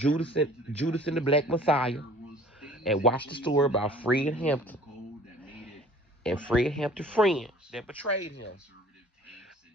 Judas and the Black Messiah, and watch the story about Fred Hampton and Fred Hampton's friend that betrayed him.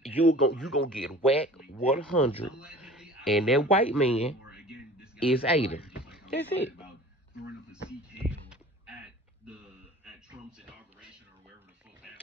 You gonna get Wack 100, and that white man is Aiden. That's it.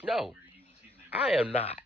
No, I am not.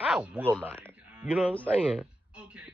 I will not. You know what I'm saying?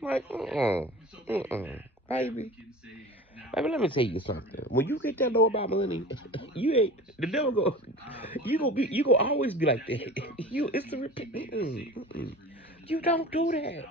Like, baby. Baby, let me tell you something. When you get that low about money, you ain't the devil go. You gonna always be like that. It's the repeat. You don't do that.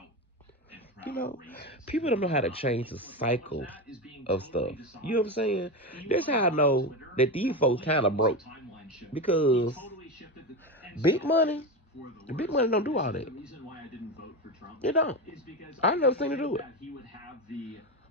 You know, people don't know how to change the cycle of stuff. You know what I'm saying? That's how I know that these folks kind of broke because big money, big money don't do all that. It don't. I never seen it do it.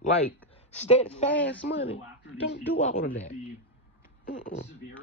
Like steadfast money don't do all of that. It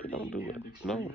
don't do it. No.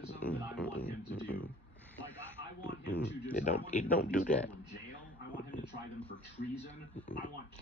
It don't do that.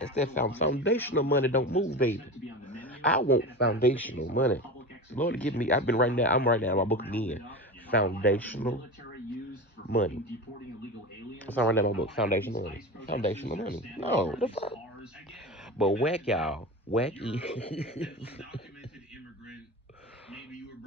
It's that foundational money don't move, baby. I want foundational money. Lord, give me. I'm writing down my book again. Foundational money. That's not writing down my book. Foundational money. Foundational money. No, the fuck. But Wack, y'all. Wack is.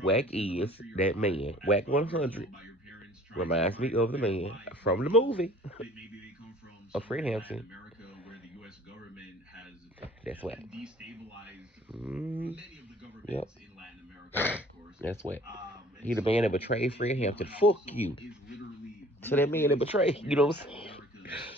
Wack is that man. Wack 100 reminds me of the man from the movie of Fred Hampton. That's Wack. Yep. That's Wack. He the man that betrayed Fred Hampton. Fuck you. To that man that betrayed, you know what I'm saying?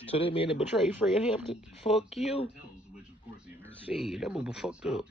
To that man that betrayed Fred Hampton. Fuck you. Shit, that movie fucked up.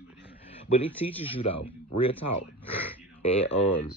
But it teaches you though, real talk. And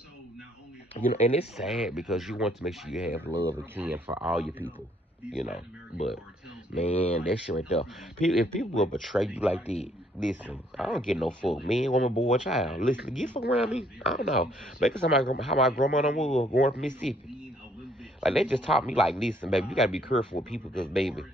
and it's sad because you want to make sure you have love and kin for all your people, But man, that shit right there. If people will betray you like that, listen, I don't get no fuck. Man, woman, boy, child. Listen, get fuck around me. I don't know. Make it somebody how my grandma done was growing up in Mississippi. Like they just taught me like, listen, baby, you gotta be careful with people because baby,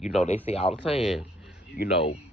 they say all the time,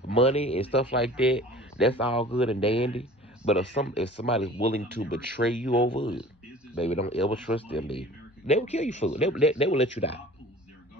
money and stuff like that, that's all good and dandy. But if somebody's willing to betray you over it, baby, don't ever trust them, baby. They will kill you for it. They will let you die.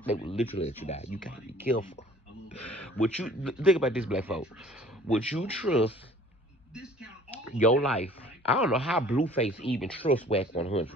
They will literally let you die. You gotta be careful. Would you think about this, black folk? Would you trust your life? I don't know how Blueface even trusts Wack 100.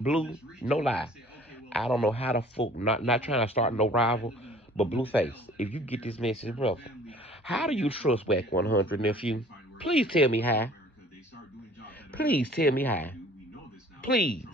Blue, no lie. I don't know how the fuck, not trying to start no rival, but Blueface, if you get this message, brother, how do you trust Wack 100, nephew? Please tell me how. Please tell me how. Please.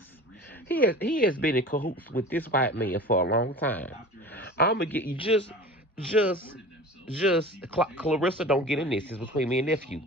He has been in cahoots with this white man for a long time. I'm gonna get you Clarissa don't get in this. It's between me and nephew.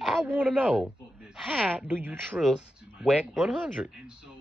I want to know, how do you trust Wack 100?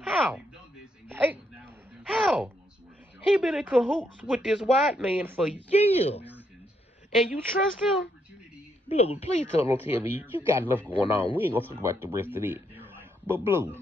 How? Hey, how? He been in cahoots with this white man for years, and you trust him? Blue, please don't tell me you got enough going on. We ain't gonna talk about the rest of it. But Blue,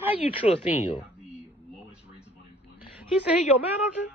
how you trust him? He said he your manager.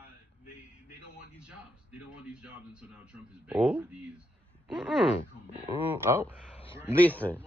Oh, oh, listen.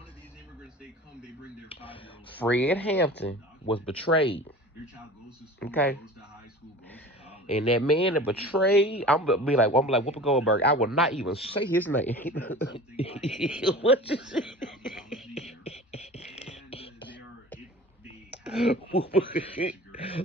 Fred Hampton was betrayed. Okay. And that man that betrayed, I'm like Whoopi Goldberg. I will not even say his name. What you say?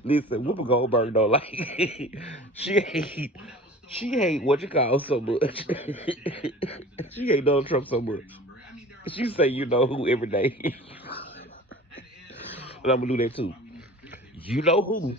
Listen, Whoopi Goldberg don't like. she hate. She hate what you call so much. She hate Donald Trump so much. She say you know who every day. But I'm gonna do that too. You know who?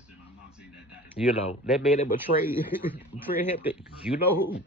That man that betrayed Fred Hampton. You know who?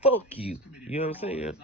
Fuck you. You know what I'm saying?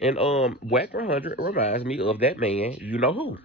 And Wack 100 reminds me of that man. You know who?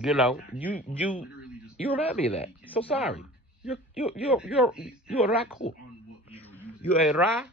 You remind me of that. So sorry. You're not cool. You're a ra.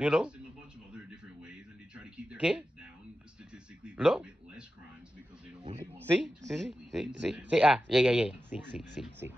You know. Okay. No. See. Ah, yeah. See.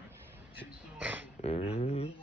Mm.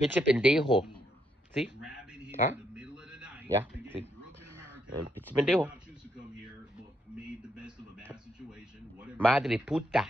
Pinche pendejo. ¿Sí? ¿Ah? Ya, sí. Pinche pendejo. Madre puta.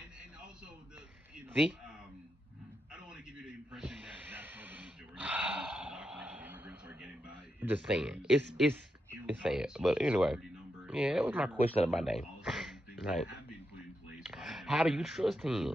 ¿Sí? Just saying. It's sad. But anyway. Yeah, that was my question about my name. Like, how do you trust him?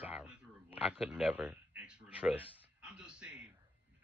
Sorry. I could never trust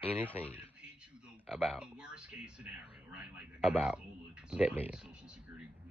anything about about that man.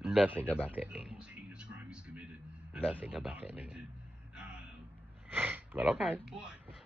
Nothing about that man. Nothing about that man. But okay.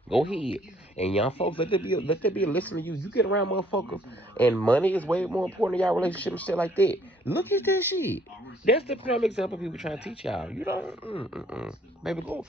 Go ahead. And young folks, let there be a listen to you. You get around motherfuckers and money is way more important in y'all relationship and shit like that. Look at that shit. That's the prime example people trying to teach y'all. You don't baby, go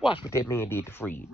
watch what that man did to Freed.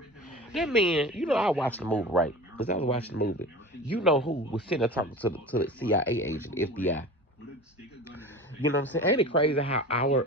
That man, I watched the movie, right? Because I was watching the movie. You know who was sitting there talking to the CIA agent, FBI. You know what I'm saying? Ain't it crazy how our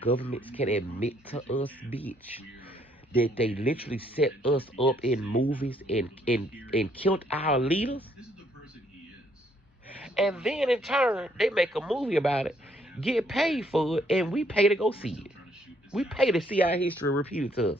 governments can admit to us, bitch, that they literally set us up in movies and killed our leaders? And then in turn, they make a movie about it, get paid for it, and we pay to go see it. We pay to see our history repeated to us.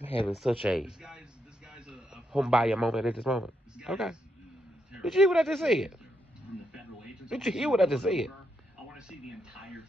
I'm having such a homebody moment at this moment. Okay. Did you hear what I just said? Did you hear what I just said?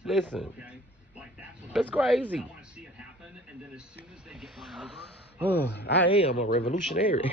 Listen, that's crazy. Oh, I am a revolutionary.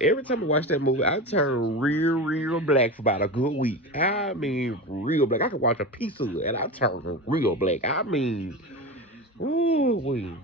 Every time I watch that movie, I turn real, real black for about a good week. I mean, real black. I can watch a piece of it and I turn real black. I mean, ooh, we.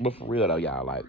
But for real though, y'all, like,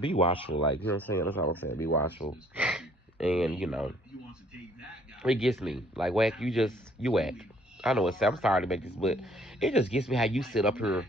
be watchful. Like, you know what I'm saying? That's all I'm saying. Be watchful. And, it gets me. Like, Wack, you Wack. I know I'm sorry to make this, but it just gets me how you sit up here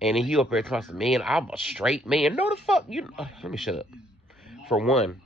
and then you up here talking, man, I'm a straight man. No, the fuck, let me shut up. For one,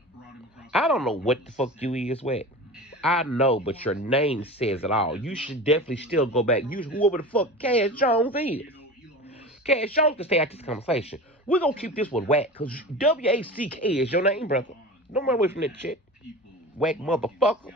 I don't know what the fuck you is, Wack. I know, but your name says it all. You should definitely still go back. Use whoever the fuck Cash Jones is. Cash Jones can stay out this conversation. We're gonna keep this one Wack, because WACK is your name, brother. Don't run away from that shit. Wack motherfucker.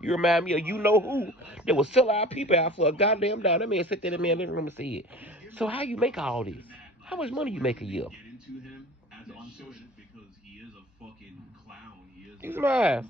You remind me of you know who that will sell our people out for a goddamn dollar. That man sit there in the man living room and say it. So how you make all this? How much money you make a year? He's my ass.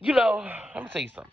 I'm gonna tell you something.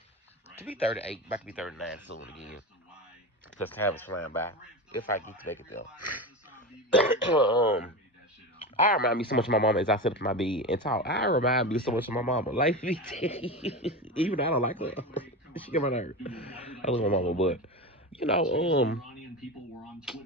To be 38, about to be 39 soon again. Because time is flying by. If I get to make it there. I remind me so much of my mama as I sit up in my bed and talk. I remind me so much of my mama. Like, even though I don't like her. She get my nerve. I love my mama, but, you know, um,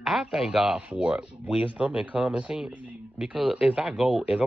I thank God for wisdom and common sense. Because as I'm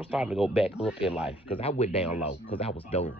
starting to go back up in life, because I went down low, because I was dumb.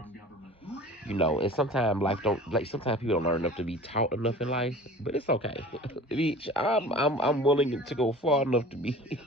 And sometimes life don't like. Sometimes people don't learn enough to be taught enough in life, but it's okay. Bitch, I'm willing to go far enough to be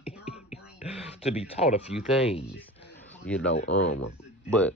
to be taught a few things. But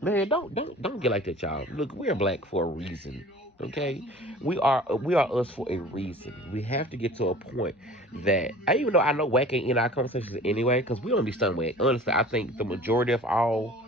man, don't get like that, y'all. Look, we're black for a reason. Okay, we are us for a reason. We have to get to a point that even though I know Wack ain't in our conversations anyway, because we don't be stunned with. Honestly, I think the majority of all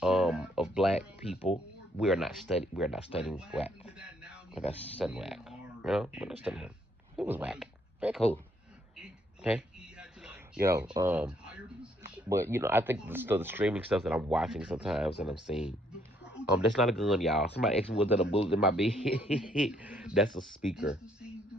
of black people, we're not studying Wack. We're not studying Wack. We're not studying him. Who was Wack? Very cool. Okay. Yo, but I think the streaming stuff that I'm watching sometimes and I'm seeing, that's not a gun, y'all. Somebody asked me was that a bullet in my bed? That's a speaker.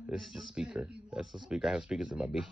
It's a speaker. That's a speaker. I have speakers in my bed.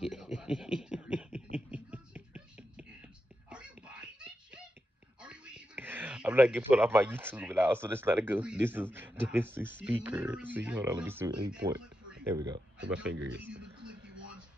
I'm not getting put off my YouTube and all, so that's not a good. This is speaker. See, hold on, let me see. Let me point. There we go. Where my finger is.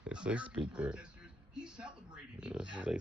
It's a speaker. This is a